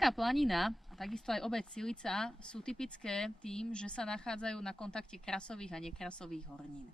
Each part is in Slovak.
Silická planina a takisto aj obec Silica sú typické tým, že sa nachádzajú na kontakte krasových a nekrasových hornín.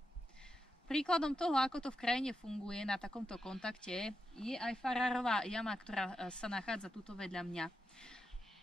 Príkladom toho, ako to v krajine funguje na takomto kontakte, je aj Farárová jama, ktorá sa nachádza tuto vedľa mňa.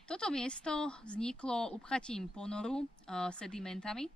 Toto miesto vzniklo upchatím ponoru sedimentami.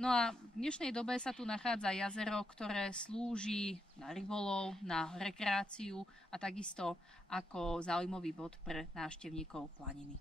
No a v dnešnej dobe sa tu nachádza jazero, ktoré slúži na rybolov, na rekreáciu a takisto ako zaujímavý bod pre návštevníkov planiny.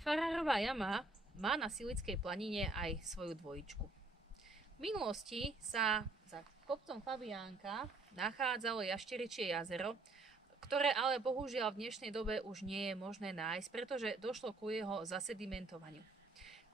Farárová jama má na Silickej planine aj svoju dvojičku. V minulosti sa za kopcom Fabiánka nachádzalo Jašteričie jazero, ktoré ale bohužiaľ v dnešnej dobe už nie je možné nájsť, pretože došlo ku jeho zasedimentovaniu.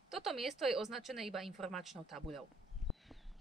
Toto miesto je označené iba informačnou tabuľou.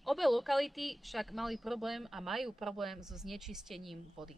Obe lokality však mali problém a majú problém so znečistením vody.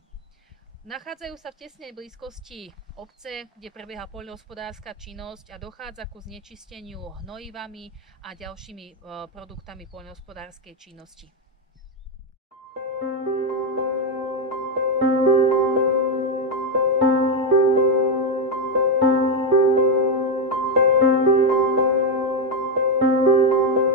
Nachádzajú sa v tesnej blízkosti obce, kde prebieha poľnohospodárska činnosť a dochádza ku znečisteniu hnojivami a ďalšími produktami poľnohospodárskej činnosti.